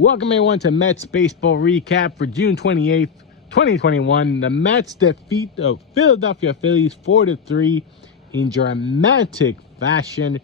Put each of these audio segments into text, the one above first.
Welcome everyone to Mets Baseball Recap for June 28th, 2021. The Mets defeat the Philadelphia Phillies 4-3 in dramatic fashion.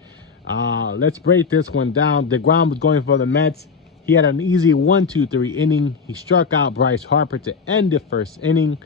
Let's break this one down. DeGrom was going for the Mets. He had an easy 1-2-3 inning. He struck out Bryce Harper to end the first inning.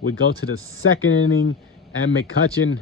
We go to the second inning, and McCutchen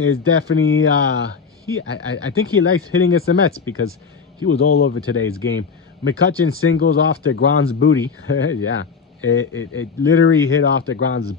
is definitely I think he likes hitting against the Mets because he was all over today's game. McCutchen singles off DeGrom's booty. Yeah, it literally hit off DeGrom's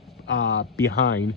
behind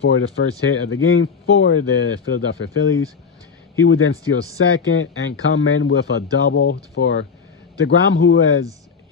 for the first hit of the game for the Philadelphia Phillies. He would then steal second and come in with a double for DeGrom,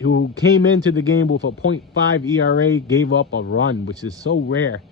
who came into the game with a .5 ERA, gave up a run, which is so rare.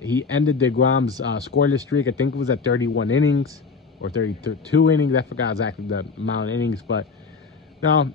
He ended DeGrom's scoreless streak. I think it was at 31 innings or 32 innings. I forgot exactly the amount of innings, but no,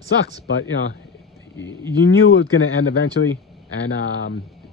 sucks. But you knew it was gonna end eventually. And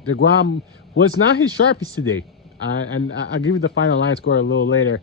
DeGrom was not his sharpest today. And I'll give you the final line score a little later.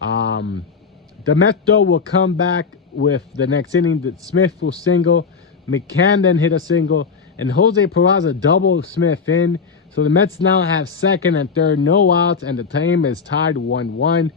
The Mets though will come back with the next inning. That Smith will single, McCann then hit a single, and Jose Peraza double Smith in. So the Mets now have second and third, no outs, and the team is tied 1-1.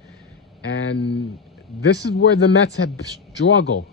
And this is where the Mets have struggled.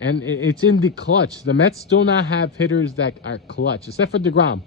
And it's in the clutch. The Mets still not have hitters that are clutch, except for DeGrom.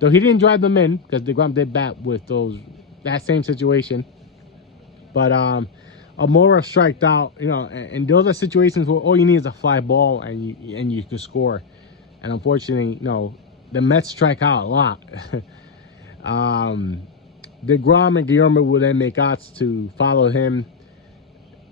Though he didn't drive them in, because DeGrom did bat with that same situation. But Amora striked out, and those are situations where all you need is a fly ball and you can score. And unfortunately, the Mets strike out a lot. DeGrom and Guillorme will then make outs to follow him.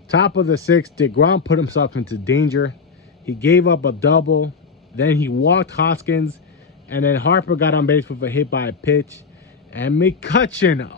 Top of the sixth, DeGrom put himself into danger. He gave up a double. Then he walked Hoskins. And then Harper got on base with a hit by a pitch. And McCutchen,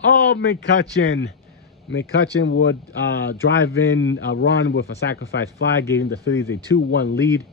McCutchen would drive in a run with a sacrifice fly, giving the Phillies a 2-1 lead.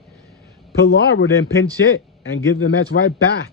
Pilar would then pinch hit and give the Mets right back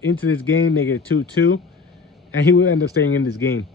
into this game, make it 2-2. And he will end up staying in this game.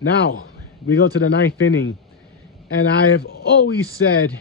Now, we go to the ninth inning. And I have always said,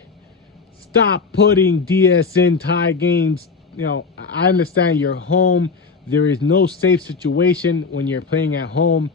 stop putting DS in tie games. I understand you're home. There is no safe situation when you're playing at home.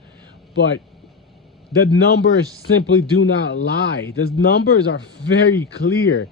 But the numbers simply do not lie. The numbers are very clear.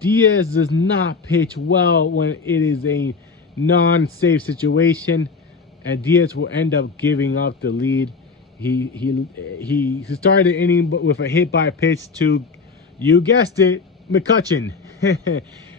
Diaz does not pitch well when it is a non-safe situation, and Diaz will end up giving up the lead. He started the inning with a hit by pitch to, you guessed it, McCutchen.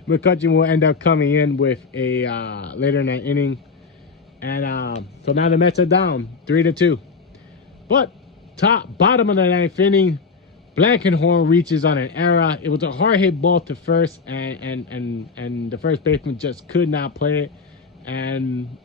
McCutchen will end up coming in with a later in that inning, and so now the Mets are down 3-2. But bottom of the ninth inning, Blankenhorn reaches on an error. It was a hard hit ball to first, and the first baseman just could not play it, and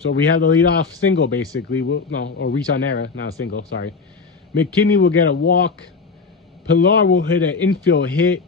so we have the leadoff single basically. Or reach on error, not a single. Sorry. McKinney will get a walk. Pilar will hit an infield hit.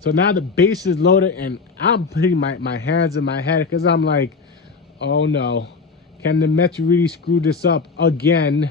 So now the base is loaded, and I'm putting my hands in my head because I'm like, oh no, can the Mets really screw this up again?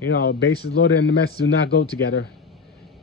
Base is loaded and the Mets do not go together.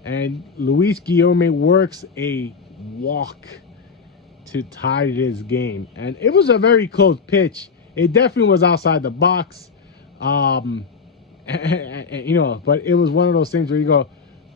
And Luis Guillorme works a walk to tie this game. And it was a very close pitch. It definitely was outside the box. But it was one of those things where you go,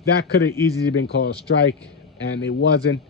that could have easily been called a strike, and it wasn't.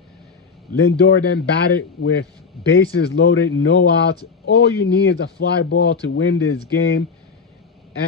Lindor then batted with bases loaded, no outs. All you need is a fly ball to win this game,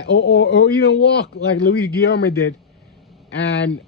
or even walk like Luis Guillorme did. And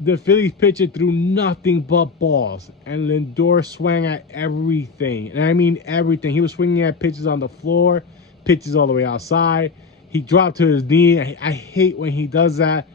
the Phillies pitcher threw nothing but balls, and Lindor swung at everything, and I mean everything. He was swinging at pitches on the floor, pitches all the way outside. He dropped to his knee. I hate when he does that.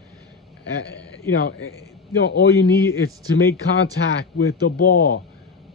All you need is to make contact with the ball.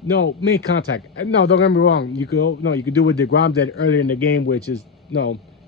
No, make contact. No, don't get me wrong. You could do what DeGrom did earlier in the game, which is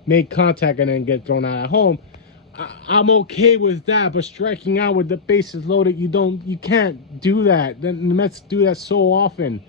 make contact and then get thrown out at home. I'm okay with that, but striking out with the bases loaded, you can't do that. The Mets do that so often.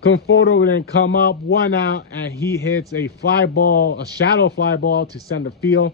Conforto will then come up, 1 out, and he hits a fly ball, a shadow fly ball to center field,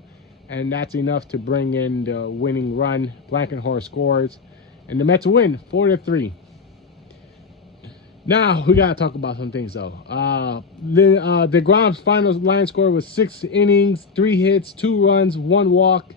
and that's enough to bring in the winning run. Blankenhorn scores, And the Mets win 4-3. Now we gotta talk about some things though. DeGrom's final line score was 6 innings, 3 hits, 2 runs, 1 walk,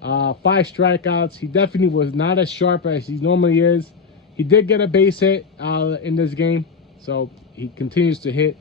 5 strikeouts. He definitely was not as sharp as he normally is. He did get a base hit in this game, so he continues to hit.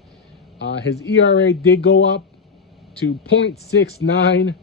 His ERA did go up to 0.69,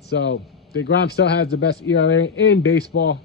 so DeGrom still has the best ERA in baseball.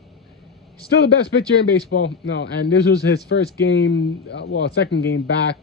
Still the best pitcher in baseball. No, and this was his first game, second game back.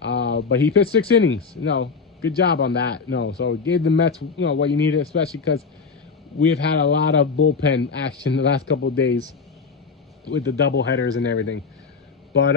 But he pitched 6 innings. No, good job on that. No, so gave the Mets, what you needed, especially because we've had a lot of bullpen action the last couple of days with the double headers and everything. But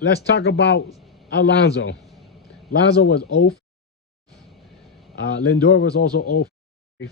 let's talk about Alonso. Alonso was 0. Lindor was also 0.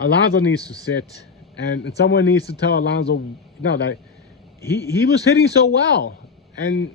Alonso needs to sit. And someone needs to tell Alonso that he was hitting so well. And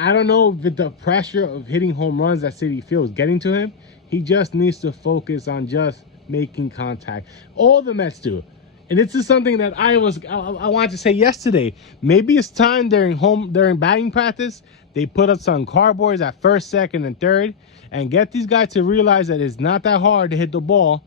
I don't know if the pressure of hitting home runs that Citi Field is getting to him. He just needs to focus on just making contact. All the Mets do. And this is something that I wanted to say yesterday. Maybe it's time during batting practice, they put up some cardboards at first, second, and third and get these guys to realize that it's not that hard to hit the ball.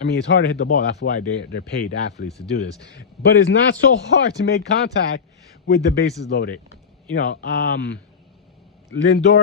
I mean, it's hard to hit the ball. That's why they're paid athletes to do this. But it's not so hard to make contact with the bases loaded. Lindor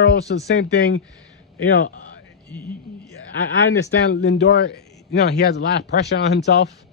also the same thing. I understand Lindor, he has a lot of pressure on himself.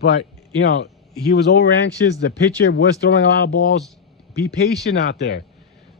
But, he was over anxious. The pitcher was throwing a lot of balls. Be patient out there.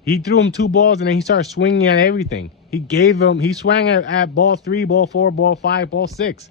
He threw him 2 balls and then he started swinging at everything. He swung at ball 3, ball 4, ball 5, ball 6.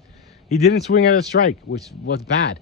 He didn't swing at a strike, which was bad.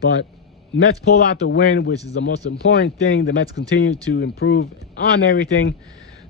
But Mets pulled out the win, which is the most important thing. The Mets continue to improve on everything.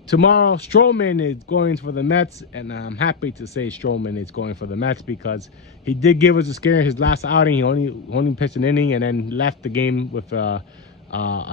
Tomorrow, Stroman is going for the Mets, and I'm happy to say Stroman is going for the Mets because he did give us a scare in his last outing. He only pitched an inning and then left the game with a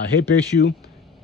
hip issue.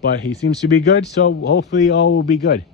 But he seems to be good, so hopefully all will be good.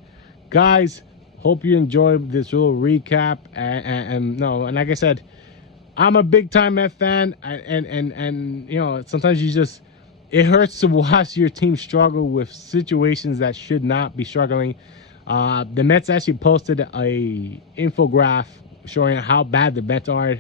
Guys, hope you enjoyed this little recap. And like I said, I'm a big time Met fan, and sometimes it hurts to watch your team struggle with situations that should not be struggling. The Mets actually posted a infograph showing how bad the Mets are,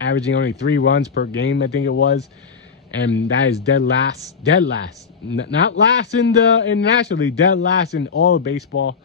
averaging only 3 runs per game, I think it was, and that is dead last, not last in the National League, dead last in all of baseball.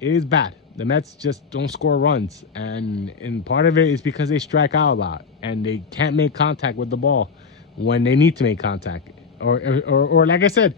It is bad. The Mets just don't score runs, and part of it is because they strike out a lot and they can't make contact with the ball when they need to make contact. Or like I said,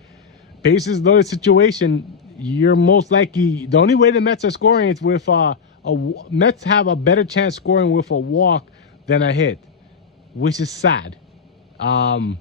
bases loaded situation, you're most likely, the only way the Mets are scoring is with Mets have a better chance scoring with a walk than a hit, which is sad. Though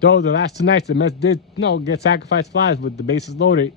the last 2 nights the Mets did get sacrifice flies with the bases loaded.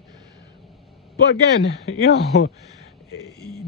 But again,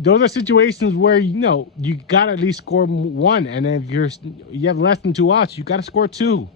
those are situations where you gotta at least score 1, and then if you have less than 2 outs, you gotta score 2.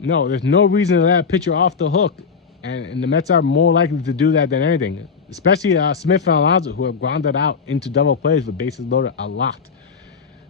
No, there's no reason to let a pitcher off the hook, and the Mets are more likely to do that than anything. Especially Smith and Alonso, who have grounded out into double plays with bases loaded a lot.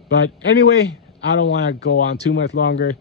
But anyway, I don't want to go on too much longer.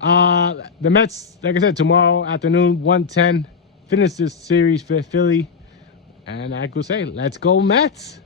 The Mets, like I said, tomorrow afternoon, 1:10, finish this series for Philly. And I could say, let's go Mets.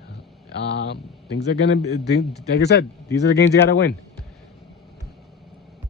Things are going to be, like I said, these are the games you got to win.